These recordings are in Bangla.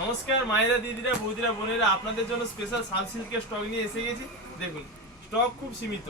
নমস্কার মায়েরা, দিদিরা, বৌদিরা, বোনেরা, আপনাদের জন্য স্পেশাল সান সিল্কের স্টক নিয়ে এসে গেছি। দেখুন, স্টক খুব সীমিত।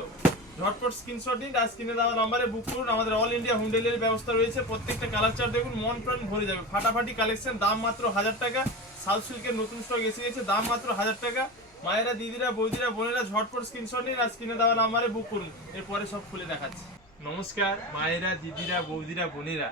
ঝটপট স্ক্রিনশট নিন আর স্ক্রিনে দেওয়া নম্বরে বুক করুন। আমাদের অল ইন্ডিয়া হোম ডেলিভারি ব্যবস্থা রয়েছে। প্রত্যেকটা কালার চার্ট দেখুন, মন প্রাণ ভরে যাবে। ফাটাফাটি কালেকশন, দাম মাত্র 1000 টাকা। সাউথ সিল্কের নতুন স্টক এসে গেছে, দাম মাত্র 1000 টাকা। মায়েরা, দিদিরা, বৌদিরা, বোনেরা, ঝটপট স্ক্রিনশট নিন আর স্ক্রিনে দেওয়া নম্বরে বুক করুন। এরপরে সব খুলে দেখাচ্ছি। নমস্কার মায়েরা, দিদিরা, বৌদিরা, বোনেরা,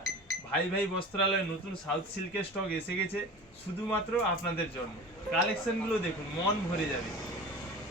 ভাই ভাই বস্ত্রালয়ে নতুন সাউথ সিল্কের স্টক এসে গেছে শুধুমাত্র আপনাদের জন্য। কালেকশনগুলো দেখুন, মন ভরে যাবে।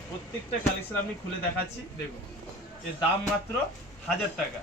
প্রত্যেকটা কালেকশন আমি খুলে দেখাচ্ছি। দেখুন, এর দাম মাত্র 1000 টাকা।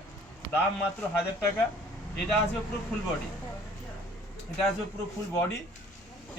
দাম মাত্র 1000 টাকা। এটা আসবে পুরো ফুল বডি। এটা আসবে পুরো ফুল বডি।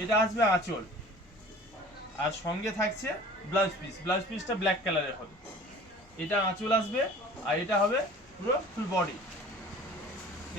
এটা আসবে আঁচল, আর সঙ্গে থাকছে ব্লাউজ পিস। ব্লাউজ পিসটা ব্ল্যাক কালারের হবে। এটা আঁচল আসবে, আর এটা হবে পুরো ফুল বডি।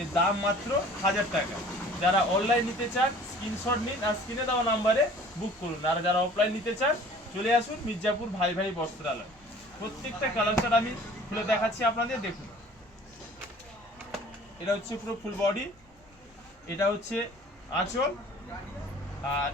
এর দাম মাত্র 1000 টাকা। যারা অনলাইন নিতে চান স্ক্রিনশট নিন আর স্ক্রিনে দেওয়া নাম্বারে বুক করুন। আর যারা অফলাইন নিতে চান চলে আসুন মির্জাপুর ভাই ভাই বস্ত্রালয়। প্রত্যেকটা কালার চার্ট আমি খুলে দেখাচ্ছি আপনাদের। দেখুন, এটা হচ্ছে পুরো ফুল বডি, এটা হচ্ছে আঁচল, আর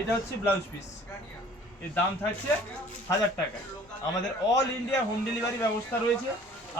এটা হচ্ছে ব্লাউজ পিস। এর দাম থাকছে 1000 টাকা। আমাদের অল ইন্ডিয়া হোম ডেলিভারি ব্যবস্থা রয়েছে।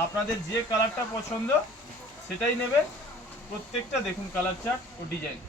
আপনাদের যে কালারটা পছন্দ সেটাই নেবেন। প্রত্যেকটা দেখুন কালার চার্ট ও ডিজাইন।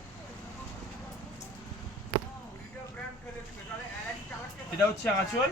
এটা হচ্ছে আঁচল,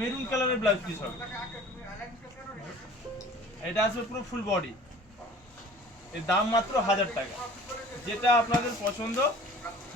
মেরুন কালারের ব্লাউজ পিস হবে। এটা আসবে পুরো ফুল বডি। এর দাম মাত্র 1000 টাকা। যেটা আপনাদের পছন্দ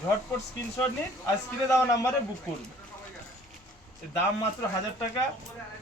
ঝটপট স্ক্রিনশট নিন আর স্ক্রিনে দেওয়া নাম্বারে বুক করুন। এর দাম মাত্র 1000 টাকা।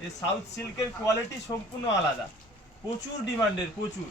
এই সাউথ সিল্কের কোয়ালিটি সম্পূর্ণ আলাদা, প্রচুর ডিমান্ডের, প্রচুর।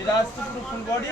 এটা আসছে পুরো ফুল বডি,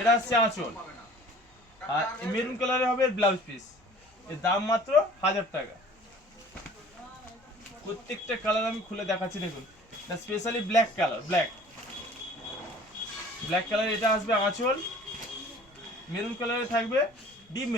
এটা আসছে আঁচল, আর মেরুন কালারের হবে ব্লাউজ পিস। এর দাম মাত্র 1000 টাকা। প্রত্যেকটা কালার আমি খুলে দেখাচ্ছি। দেখুন, এটা specially black colour, black colour. এটা আসবে আঁচল, মেরুন কালারে থাকবে, ডিপ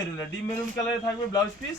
মেরুন কালারে থাকবে ব্লাউজ পিস,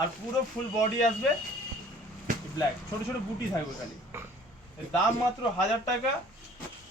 আর পুরো ফুল বডি আসবে ব্ল্যাক। ছোট ছোট বুটি থাকবে খালি। এর দাম মাত্র 1000 টাকা।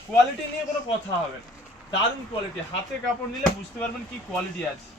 কোয়ালিটি নিয়ে কোনো কথা হবে না, দারুণ কোয়ালিটি। হাতে কাপড় নিলে বুঝতে পারবেন কি কোয়ালিটি আছে।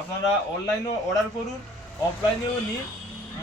আপনারা অনলাইনেও অর্ডার করুন, অফলাইনেও নিন,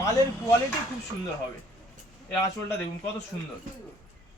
মালের কোয়ালিটি খুব সুন্দর হবে। এই আঁচলটা দেখুন কত সুন্দর।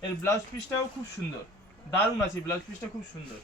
এর ব্লাউজ পিসটাও খুব সুন্দর, দারুণ আছে। ব্লাউজ পিসটা খুব সুন্দর।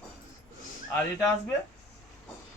আর এটা আসবে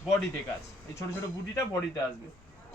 বডিতে কাজ, এই ছোট ছোট বুটিটা বডিতে আসবে।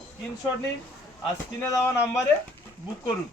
স্ক্রিনশট নিন আর স্ক্রিনে দেওয়া নাম্বারে বুক করুন।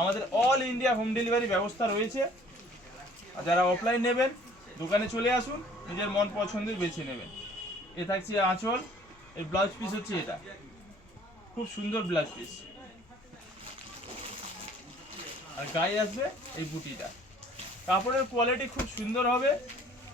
আমাদের অল ইন্ডিয়া হোম ডেলিভারি ব্যবস্থা রয়েছে। আর যারা অফলাইন নেবেন দোকানে চলে আসুন, নিজের মন পছন্দের বেছে নেবেন। এ থাকছে আঁচল, এর ব্লাউজ পিস হচ্ছে এটা, খুব সুন্দর ব্লাউজ পিস। আর গায়ে আসবে এই বুটিটা। কাপড়ের কোয়ালিটি খুব সুন্দর হবে।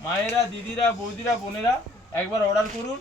মায়েরা, দিদিরা, বৌদিরা, বোনেরা একবার অর্ডার করুন।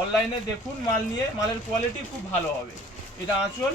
অনলাইনে দেখুন মাল নিয়ে, মালের কোয়ালিটি খুব ভালো হবে। এটা আঁচল,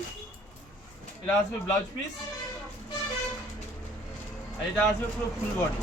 এটা আসবে ব্লাউজ পিস, আর এটা আসবে পুরো ফুল বডি।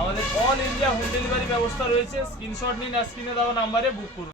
আমাদের অল ইন্ডিয়া হোম ডেলিভারি ব্যবস্থা রয়েছে। স্ক্রিনশট নিন আর স্ক্রিনে দেওয়া নাম্বারে বুক করুন।